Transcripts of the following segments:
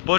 Po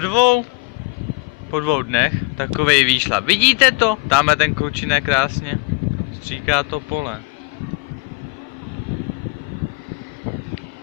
dvou dnech takovej výšlap. Vidíte to? Tamhle ten klučinek krásně. Stříká to pole.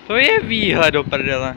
To je výhled do prdele.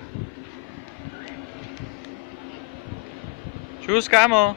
Čus, kámo.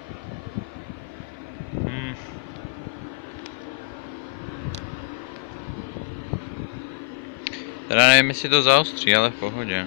Teda nevím, jestli to zaostří, ale v pohodě.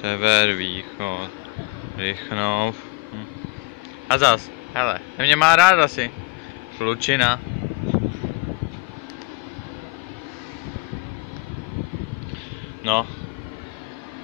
Sever, východ, Rychnov. A zas, hele, mě má rád asi. Klučina. No.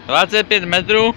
25 metrů.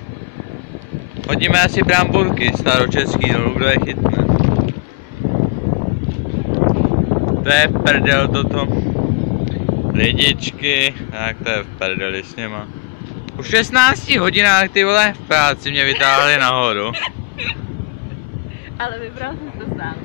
Hodíme asi bramburky staročeský dolů, kdo je chytne. To je prdel toto. Lidičky, tak to je v prdeli s něma. U 16 hodinách, ty vole, v práci mě vytáhli nahoru. Ale vybral jsem to sám.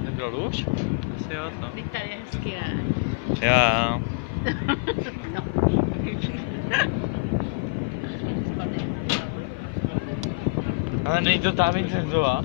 Nebyl už? Asi jo, to. Teď tady je hezky, ne? Jo. No. Ale není to ta Vincenzová?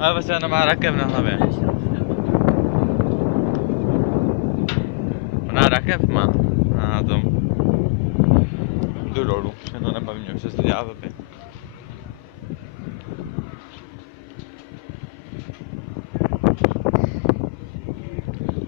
Ale vlastně ona má rakev na hlavě. Ona rakev má na tom. Jdu dolů, mě to nebaví, mě už se to dělá blbě.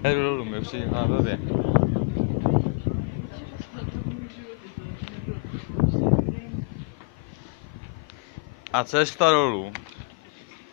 Jdu dolů, mě už se dělá blbě. A cesta dolů.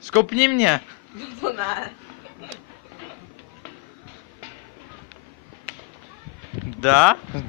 Skopni mě! To ne.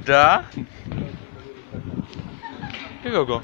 Dá? Jogo.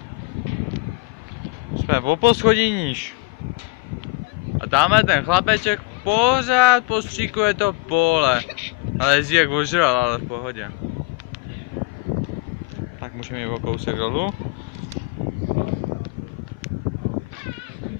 Jsme o poschodí níž. A tamhle ten chlapeček pořád postříkuje to pole. Ale jezdí jak ožral, ale v pohodě. Tak můžeme jít o kousek dolů.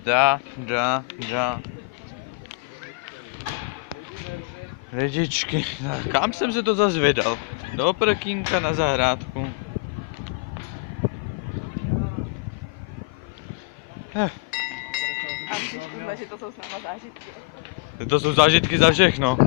Dá. Lidičky, kam jsem se to zase vydal? Do prkínka na zahrádku. A myslíme, že to jsou s náma zážitky. To jsou zážitky za všechno.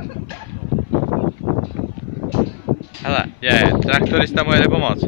Hele, traktorista mu jede pomoct.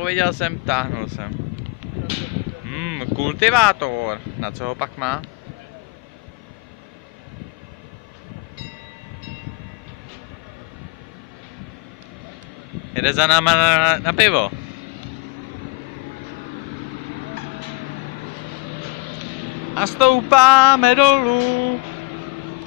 Uviděl jsem, táhnul jsem. Kultivátor. Na co ho pak má? Jede za náma na pivo. A stoupáme dolů.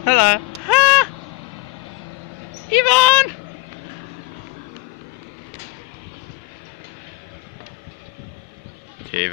Hele. Ha! Ivan!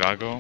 Vago.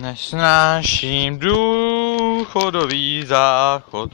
Nesnáším důchodový záchod.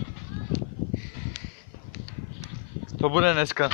To bude dneska.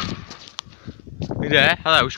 Kde? Hele, už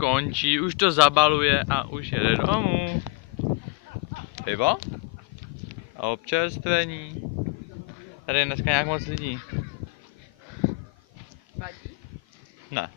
končí. Už to zabaluje a už jede domů. Pivo? A občerstvení. Tady je dneska nějak moc lidí. Vadí? Ne.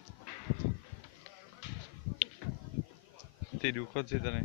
Ty důchodci tady.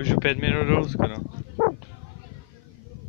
Už 5 minut dolů skoro.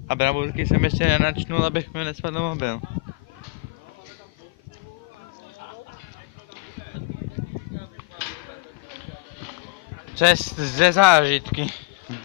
A bramburky jsem ještě nenačnul, abych mi nespadl mobil. Cest ze zážitky.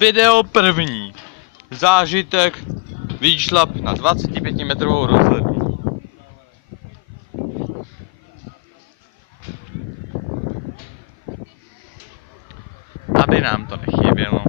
Video první. Zážitek. Výšlap na 25 metrovou rozhlednu. Aby nám to nechybělo.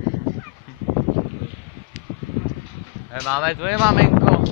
Máme tvoje maminko.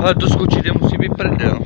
Ale to skočit musí být prdel.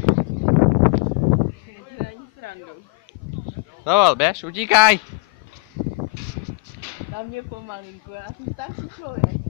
Zaval, běž, utíkaj! Na mě pomalinku, já jsem starší člověk.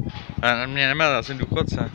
A na mě nemá, já jsem důchodce.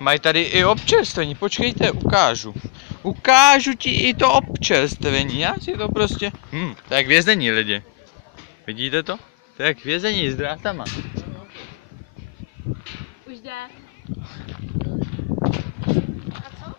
Mají tady i občerstvení, počkejte, ukážu. Ukážu ti i to občerstvení, já si to prostě... to je jak vězení lidi. Vidíte to? To je jak vězení s drátama. Už jde. A co?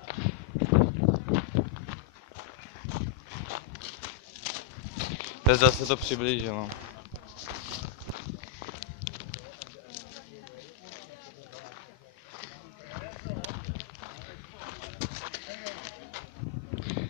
To zase to přiblížilo.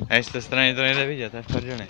A z té strany to nejde vidět, to je v prdeli.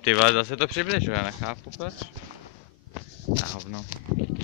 Ty vole, zase to přibližuje, nechápu proč. Na hovno.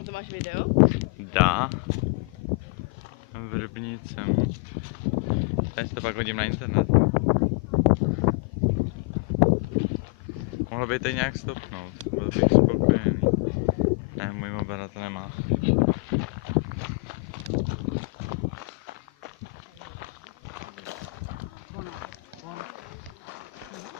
A to máš video? Dá. Vrbnicem. Teď to pak hodím na internet. Mohlo by to nějak stopnout, byl bych spokojený. Ne, můj mobil to nemá.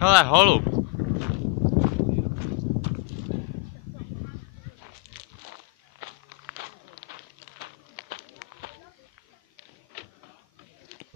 Hele, holub.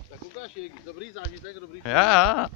Tak ukáž, dobrý zážitek, dobrý. Já.